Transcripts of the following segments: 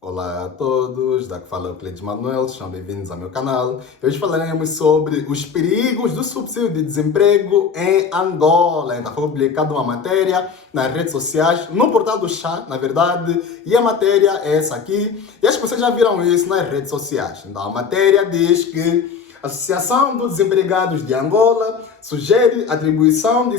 Olá a todos, daqui fala o Cleides Manuel, sejam bem-vindos ao meu canal. Hoje falaremos sobre os perigos do subsídio de desemprego em Angola. Então foi publicada uma matéria nas redes sociais, no portal do Chá, na verdade, e a matéria é essa aqui. E acho que vocês já viram isso nas redes sociais. Então a matéria diz que a Associação dos Desempregados de Angola sugere atribuição de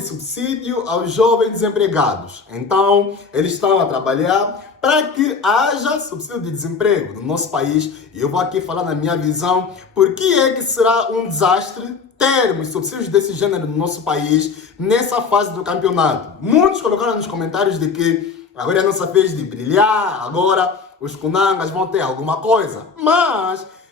subsídio aos jovens desempregados. Então, eles estão a trabalhar para que haja subsídio de desemprego no nosso país. E eu vou aqui falar na minha visão por que é que será um desastre termos subsídios desse gênero no nosso país nessa fase do campeonato. Muitos colocaram nos comentários de que agora é a nossa vez de brilhar, agora os Kunangas vão ter alguma coisa. Mas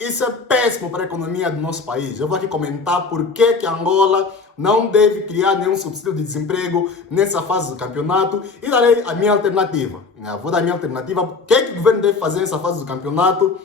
isso é péssimo para a economia do nosso país. Eu vou aqui comentar por que Angola não deve criar nenhum subsídio de desemprego nessa fase do campeonato e darei a minha alternativa. Vou dar a minha alternativa. O que é que o governo deve fazer nessa fase do campeonato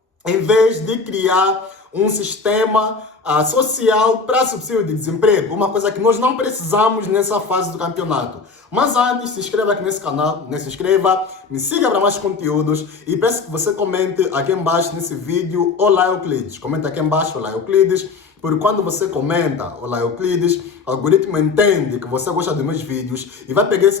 em vez de criar um sistema social para subsídio de desemprego, uma coisa que nós não precisamos nessa fase do campeonato. Mas antes, se inscreva aqui nesse canal, se inscreva, me siga para mais conteúdos e peço que você comente aqui embaixo nesse vídeo, Olá Euclides. Comenta aqui embaixo, Olá Euclides, porque quando você comenta, Olá Euclides, o algoritmo entende que você gosta dos meus vídeos e vai pegar esse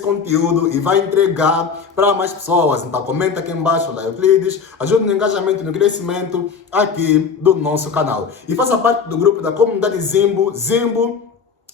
conteúdo e vai entregar para mais pessoas. Então comenta aqui embaixo, Olá Euclides, ajude no engajamento e no crescimento aqui do nosso canal. E faça parte do grupo da comunidade Zimbo,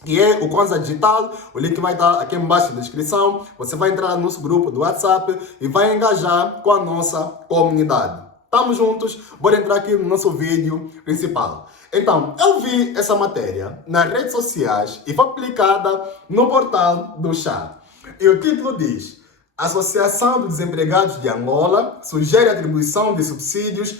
que é o Kwanza Digital. O link vai estar aqui embaixo na descrição. Você vai entrar no nosso grupo do WhatsApp e vai engajar com a nossa comunidade. Estamos juntos, bora entrar aqui no nosso vídeo principal. Então, eu vi essa matéria nas redes sociais e foi publicada no portal do Chá. E o título diz: Associação dos Desempregados de Angola sugere atribuição de subsídios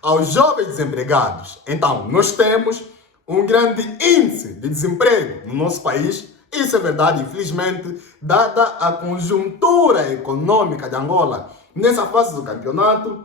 aos jovens desempregados. Então, nós temos um grande índice de desemprego no nosso país. Isso é verdade, infelizmente, dada a conjuntura econômica de Angola nessa fase do campeonato.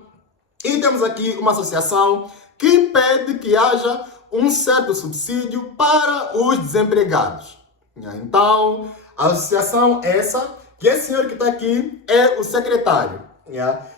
E temos aqui uma associação que pede que haja um certo subsídio para os desempregados. Então, a associação essa, que esse senhor que está aqui é o secretário.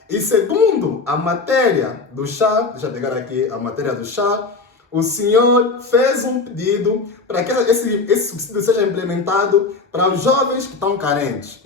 E segundo a matéria do Chá, deixa eu pegar aqui a matéria do Chá, o senhor fez um pedido para que esse subsídio seja implementado para os jovens que estão carentes.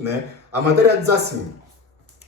A matéria diz assim: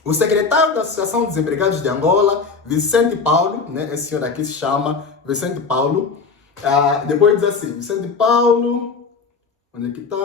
o secretário da Associação dos Desempregados de Angola, Vicente Paulo, esse senhor aqui se chama Vicente Paulo, depois diz assim, Vicente Paulo, onde é que está?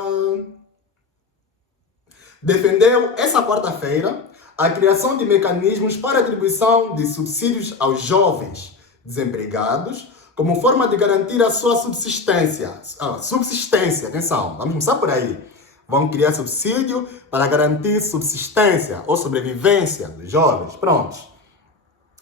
Defendeu essa quarta-feira a criação de mecanismos para atribuição de subsídios aos jovens desempregados como forma de garantir a sua subsistência. Subsistência, atenção, vamos começar por aí. Vão criar subsídio para garantir subsistência ou sobrevivência dos jovens. Prontos.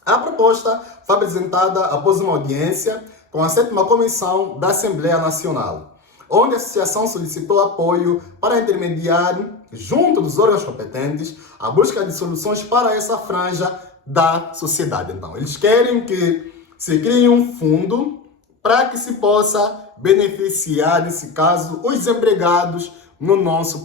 A proposta foi apresentada após uma audiência com a 7ª Comissão da Assembleia Nacional, onde a associação solicitou apoio para intermediar, junto dos órgãos competentes, a busca de soluções para essa franja da sociedade. Então, eles querem que se crie um fundo para que se possa beneficiar, nesse caso, os desempregados no nosso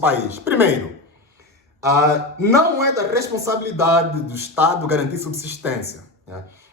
país. Primeiro, não é da responsabilidade do Estado garantir subsistência.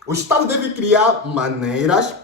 O Estado deve criar maneiras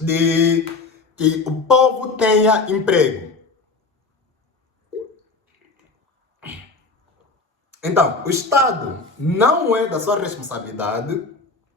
de que o povo tenha emprego. Então, o Estado não é da sua responsabilidade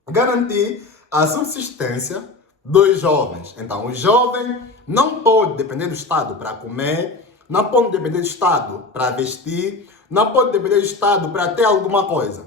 garantir a subsistência dos jovens. Então, o jovem não pode depender do Estado para comer, não pode depender do Estado para vestir, não pode depender do Estado para ter alguma coisa.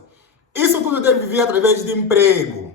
Isso tudo deve vir através de emprego.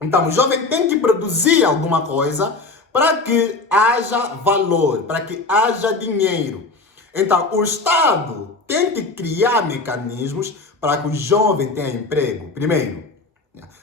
Então, o jovem tem que produzir alguma coisa para que haja valor, para que haja dinheiro. Então, o Estado tem que criar mecanismos para que o jovem tenha emprego. Primeiro,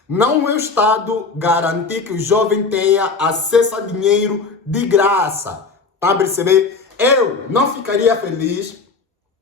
não é o Estado garantir que o jovem tenha acesso a dinheiro de graça. Tá a perceber? Eu não ficaria feliz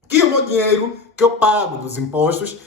que o meu dinheiro que eu pago dos impostos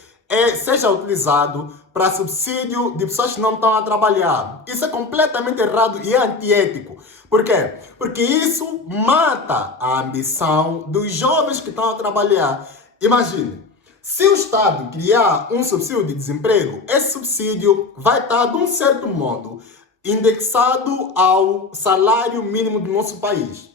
seja utilizado para subsídio de pessoas que não estão a trabalhar. Isso é completamente errado e antiético. Por quê? Porque isso mata a ambição dos jovens que estão a trabalhar. Imagine, Se o Estado criar um subsídio de desemprego, esse subsídio vai estar, de um certo modo, indexado ao salário mínimo do nosso país.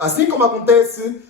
Assim como acontece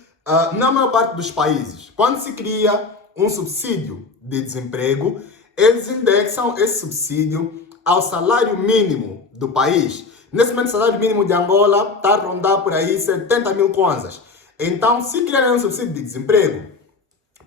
na maior parte dos países. Quando se cria um subsídio de desemprego, eles indexam esse subsídio ao salário mínimo do país. Nesse momento, o salário mínimo de Angola está a rondar por aí 70 mil kwanzas. Então, se criarem um subsídio de desemprego,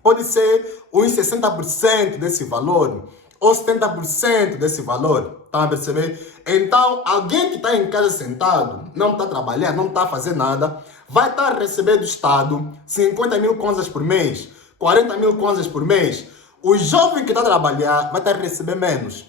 pode ser uns 60% desse valor ou 70% desse valor. Estão a perceber? Então, alguém que está em casa sentado, não está a trabalhar, não está a fazer nada, vai estar a receber do Estado 50 mil kwanzas por mês, 40 mil kwanzas por mês. O jovem que está a trabalhar vai estar a receber menos.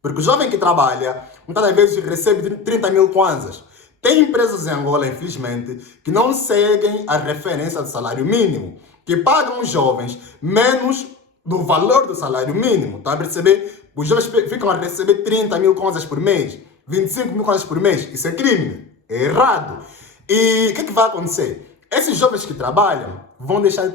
Porque o jovem que trabalha, muitas das vezes recebe 30 mil kwanzas. Tem empresas em Angola, infelizmente, que não seguem a referência do salário mínimo, que pagam os jovens menos do valor do salário mínimo. Está a perceber? Os jovens ficam a receber 30 mil kwanzas por mês, 25 mil kwanzas por mês. Isso é crime. É errado. E o que vai acontecer? Esses jovens que trabalham vão deixar de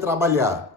trabalhar.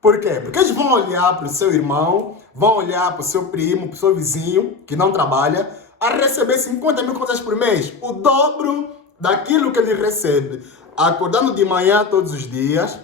Por quê? Porque eles vão olhar para o seu irmão, vão olhar para o seu primo, para o seu vizinho, que não trabalha, a receber 50 mil kwanzas por mês. O dobro daquilo que ele recebe. Acordando de manhã todos os dias,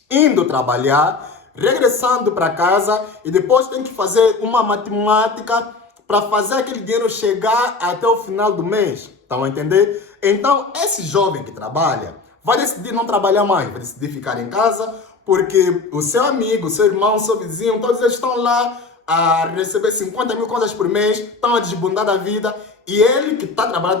indo trabalhar, regressando para casa e depois tem que fazer uma matemática para fazer aquele dinheiro chegar até o final do mês. Estão a entender? Então, esse jovem que trabalha vai decidir não trabalhar mais, vai decidir ficar em casa, porque o seu amigo, o seu irmão, o seu vizinho, todos eles estão lá a receber 50 mil kwanzas por mês, estão a desbundar da vida, e ele que está trabalhando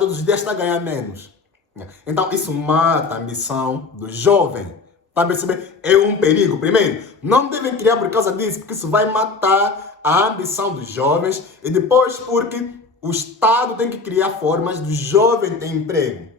todos os dias está a ganhar menos. Então, isso mata a ambição do jovem. Está a perceber? É um perigo. Primeiro, não devem criar por causa disso, porque isso vai matar a ambição dos jovens, e depois porque o Estado tem que criar formas do jovem ter emprego.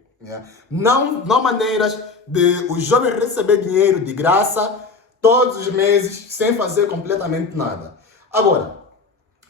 Não maneiras de o jovem receber dinheiro de graça todos os meses sem fazer completamente nada. Agora,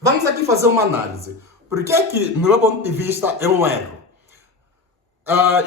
vamos aqui fazer uma análise. Por que é que, no meu ponto de vista, é um erro?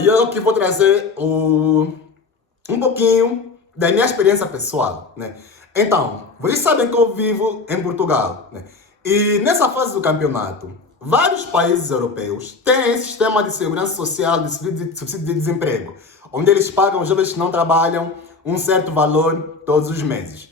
E eu aqui vou trazer um pouquinho da minha experiência pessoal, né? Então, vocês sabem que eu vivo em Portugal, né? E nessa fase do campeonato, vários países europeus têm esse sistema de segurança social, de subsídio de desemprego, onde eles pagam os jovens que não trabalham um certo valor todos os meses.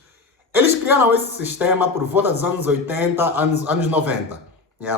Eles criaram esse sistema por volta dos anos 80, anos 90.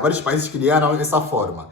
Vários países criaram essa forma.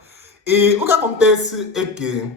E o que acontece é que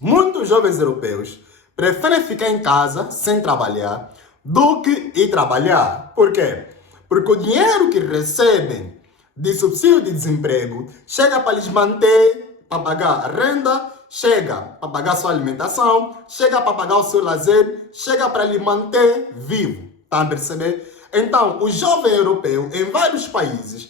muitos jovens europeus preferem ficar em casa sem trabalhar do que ir trabalhar. Por quê? Porque o dinheiro que recebem de subsídio de desemprego chega para lhes manter, para pagar a renda, chega para pagar a sua alimentação, chega para pagar o seu lazer, chega para lhe manter vivo. Está a perceber? Então, o jovem europeu, em vários países,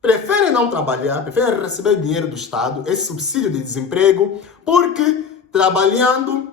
preferem não trabalhar, preferem receber dinheiro do Estado, esse subsídio de desemprego, porque trabalhando,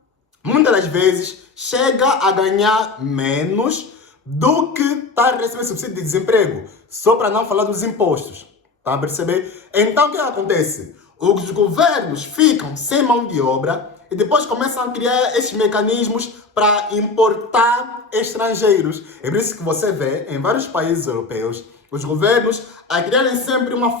muitas das vezes, chega a ganhar menos do que está a receber subsídio de desemprego, só para não falar dos impostos. Está a perceber? Então, o que acontece? Os governos ficam sem mão de obra e depois começam a criar esses mecanismos para importar estrangeiros. É por isso que você vê, em vários países europeus, os governos a criarem sempre uma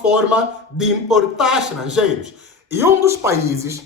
forma de importar estrangeiros. E um dos países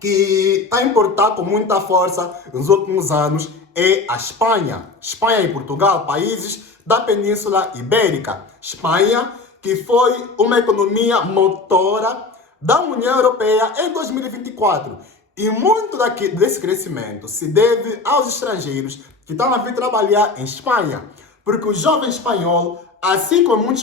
que está a importar com muita força nos últimos anos é a Espanha. Espanha e Portugal, países da Península Ibérica. Espanha, que foi uma economia motora da União Europeia em 2024. E muito desse crescimento se deve aos estrangeiros que estão a vir trabalhar em Espanha. Porque o jovem espanhol, assim como muitos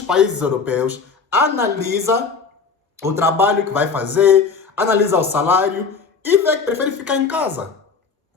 países europeus, analisa o trabalho que vai fazer, analisa o salário e vê que prefere ficar em casa.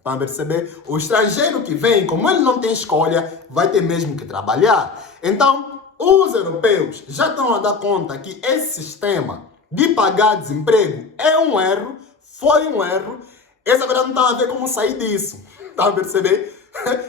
Para perceber? O estrangeiro que vem, como ele não tem escolha, vai ter mesmo que trabalhar. Então, os europeus já estão a dar conta que esse sistema de pagar desemprego é um erro, foi um erro. Eles agora não estão a ver como sair disso. Está a perceber?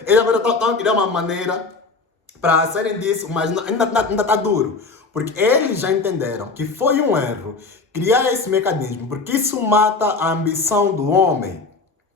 Eles agora estão a criar uma maneira para saírem disso, mas ainda está duro. Porque eles já entenderam que foi um erro criar esse mecanismo, porque isso mata a ambição do homem.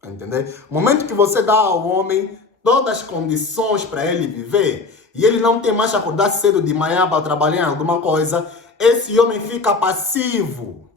Entender? O momento que você dá ao homem todas as condições para ele viver, e ele não tem mais que acordar cedo de manhã para trabalhar em alguma coisa, esse homem fica passivo.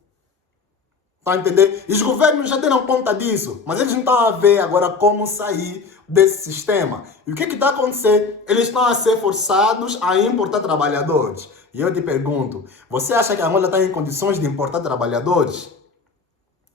Está a entender? E os governos já deram conta disso, mas eles não estão a ver agora como sair desse sistema. E o que está a acontecer? Eles estão a ser forçados a importar trabalhadores. E eu te pergunto, você acha que a Angola está em condições de importar trabalhadores?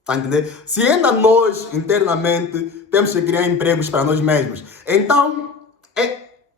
Está a entender? Se ainda nós, internamente, temos que criar empregos para nós mesmos, então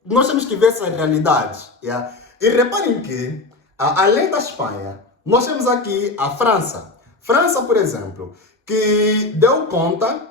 nós temos que ver essas realidades. Yeah? E reparem que, além da Espanha, nós temos aqui a França. França, por exemplo, que deu conta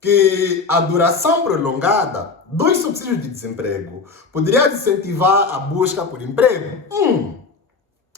que a duração prolongada dos subsídios de desemprego poderia incentivar a busca por emprego.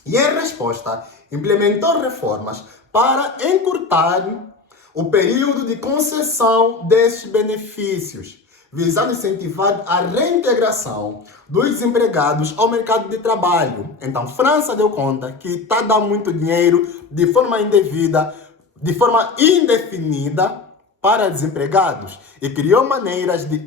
E em resposta, implementou reformas para encurtar o período de concessão desses benefícios, visando incentivar a reintegração dos desempregados ao mercado de trabalho. Então, França deu conta que está dando muito dinheiro de forma indevida, de forma indefinida para desempregados e criou maneiras de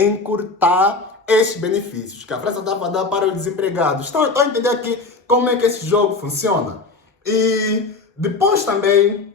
encurtar esses benefícios que a França estava a dar para os desempregados. Estão a entender aqui como é que esse jogo funciona? E depois também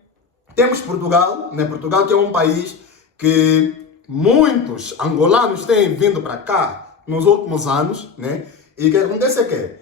temos Portugal, né? Portugal que é um país que muitos angolanos têm vindo para cá nos últimos anos, né? E o que acontece é que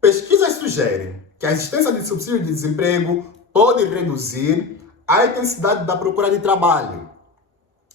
pesquisas sugerem que a existência de subsídio de desemprego pode reduzir a intensidade da procura de trabalho,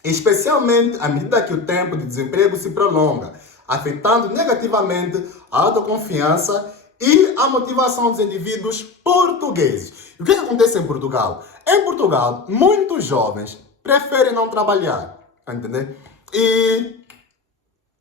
especialmente à medida que o tempo de desemprego se prolonga, afetando negativamente a autoconfiança e a motivação dos indivíduos portugueses. E o que acontece em Portugal? Em Portugal, muitos jovens preferem não trabalhar, entender? E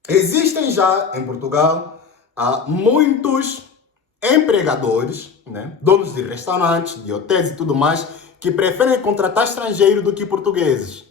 existem já em Portugal muitos empregadores, né? Donos de restaurantes, de hotéis e tudo mais, que preferem contratar estrangeiros do que portugueses.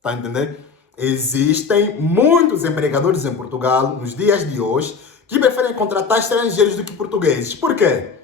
Tá entendendo? Existem muitos empregadores em Portugal, nos dias de hoje, que preferem contratar estrangeiros do que portugueses. Por quê?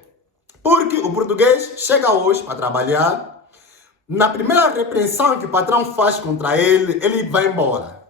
Porque o português chega hoje para trabalhar, na primeira repreensão que o patrão faz contra ele, ele vai embora.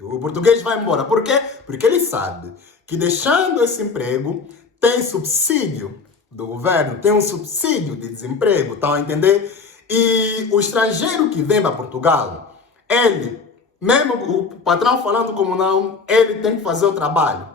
O português vai embora. Por quê? Porque ele sabe que deixando esse emprego, tem subsídio do governo, tem um subsídio de desemprego, estão a entender? E o estrangeiro que vem para Portugal, ele, mesmo o patrão falando como não, ele tem que fazer o trabalho.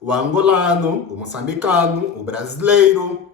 O angolano, o moçambicano, o brasileiro,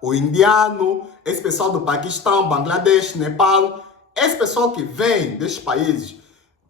o indiano, esse pessoal do Paquistão, Bangladesh, Nepal, esse pessoal que vem desses países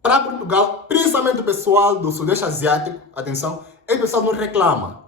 para Portugal, principalmente o pessoal do Sudeste Asiático, atenção, esse pessoal não reclama.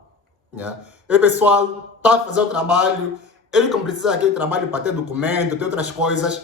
Yeah? Esse pessoal está a fazer o trabalho, ele como precisa daquele trabalho para ter documento, ter outras coisas,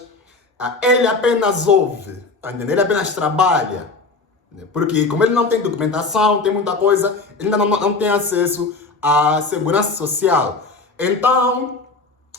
ele apenas ouve, tá entendendo? Ele apenas trabalha. Porque como ele não tem documentação, tem muita coisa, ele ainda não tem acesso à segurança social. Então,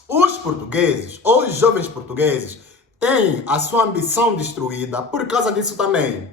os portugueses, ou os jovens portugueses, têm a sua ambição destruída por causa disso também.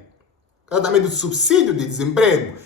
Por causa também do subsídio de desemprego.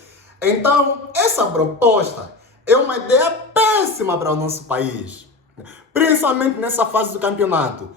Então, essa proposta é uma ideia péssima para o nosso país. Principalmente nessa fase do campeonato.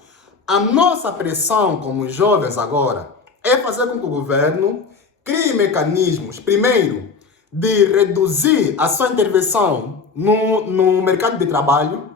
A nossa pressão como jovens agora é fazer com que o governo crie mecanismos, primeiro, de reduzir a sua intervenção no mercado de trabalho,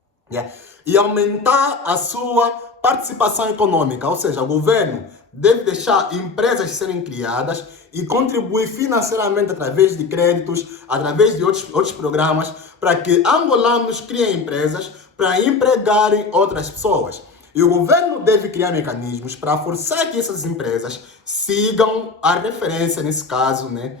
yeah, e aumentar a sua participação econômica. Ou seja, o governo deve deixar empresas serem criadas e contribuir financeiramente através de créditos, através de outros programas, para que angolanos criem empresas para empregarem outras pessoas. E o governo deve criar mecanismos para forçar que essas empresas sigam a referência, nesse caso, né,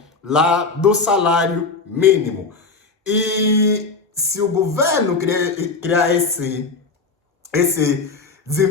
lá do salário mínimo. E se o governo criar esse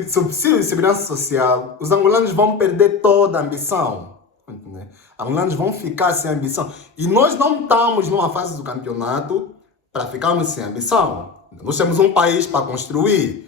subsídio de segurança social, os angolanos vão perder toda a ambição. Né? Angolanos vão ficar sem ambição. E nós não estamos numa fase do campeonato para ficarmos sem ambição. Nós temos um país para construir.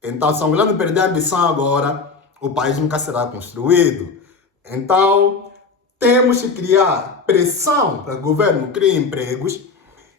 Então, se o angolano perder a ambição agora, o país nunca será construído. Então, temos que criar pressão para que o governo crie empregos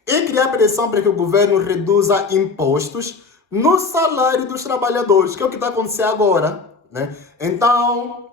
e criar pressão para que o governo reduza impostos no salário dos trabalhadores, que é o que está acontecendo agora. Né? Então,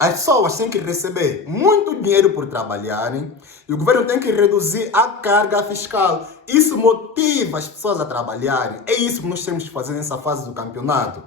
As pessoas têm que receber muito dinheiro por trabalharem e o governo tem que reduzir a carga fiscal. Isso motiva as pessoas a trabalharem. É isso que nós temos que fazer nessa fase do campeonato.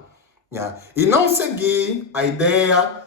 Yeah. E não seguir a ideia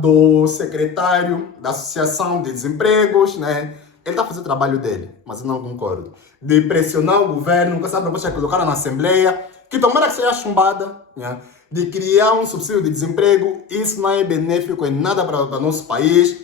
do secretário da Associação de Desempregos, né? Ele está fazendo o trabalho dele, mas eu não concordo. De pressionar o governo com essa proposta que colocaram na Assembleia, que tomara que seja chumbada, né? De criar um subsídio de desemprego. Isso não é benéfico em nada para o nosso país.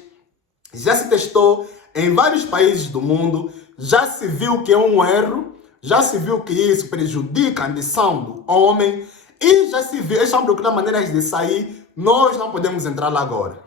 Já se testou em vários países do mundo, já se viu que é um erro, já se viu que isso prejudica a condição do homem e já se viu, eles estão procurando maneiras de sair, nós não podemos entrar lá agora.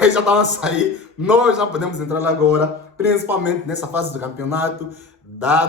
Eles já estão a sair, nós não podemos entrar lá agora, principalmente nessa fase do campeonato,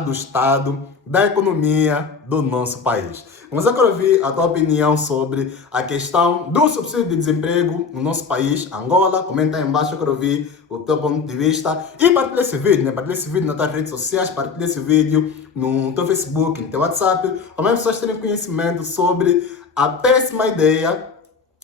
do Estado, da economia do nosso país. Mas eu quero ouvir a tua opinião sobre a questão do subsídio de desemprego no nosso país, Angola. Comenta aí embaixo, eu quero ouvir o teu ponto de vista. E partilha esse vídeo, né? Partilha esse vídeo nas tuas redes sociais, partilha esse vídeo no teu Facebook, no teu WhatsApp. Para as pessoas terem conhecimento sobre a péssima ideia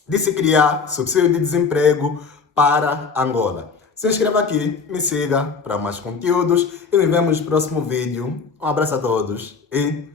de se criar subsídio de desemprego para Angola. Se inscreva aqui, me siga para mais conteúdos e nos vemos no próximo vídeo. Um abraço a todos e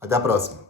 até a próxima.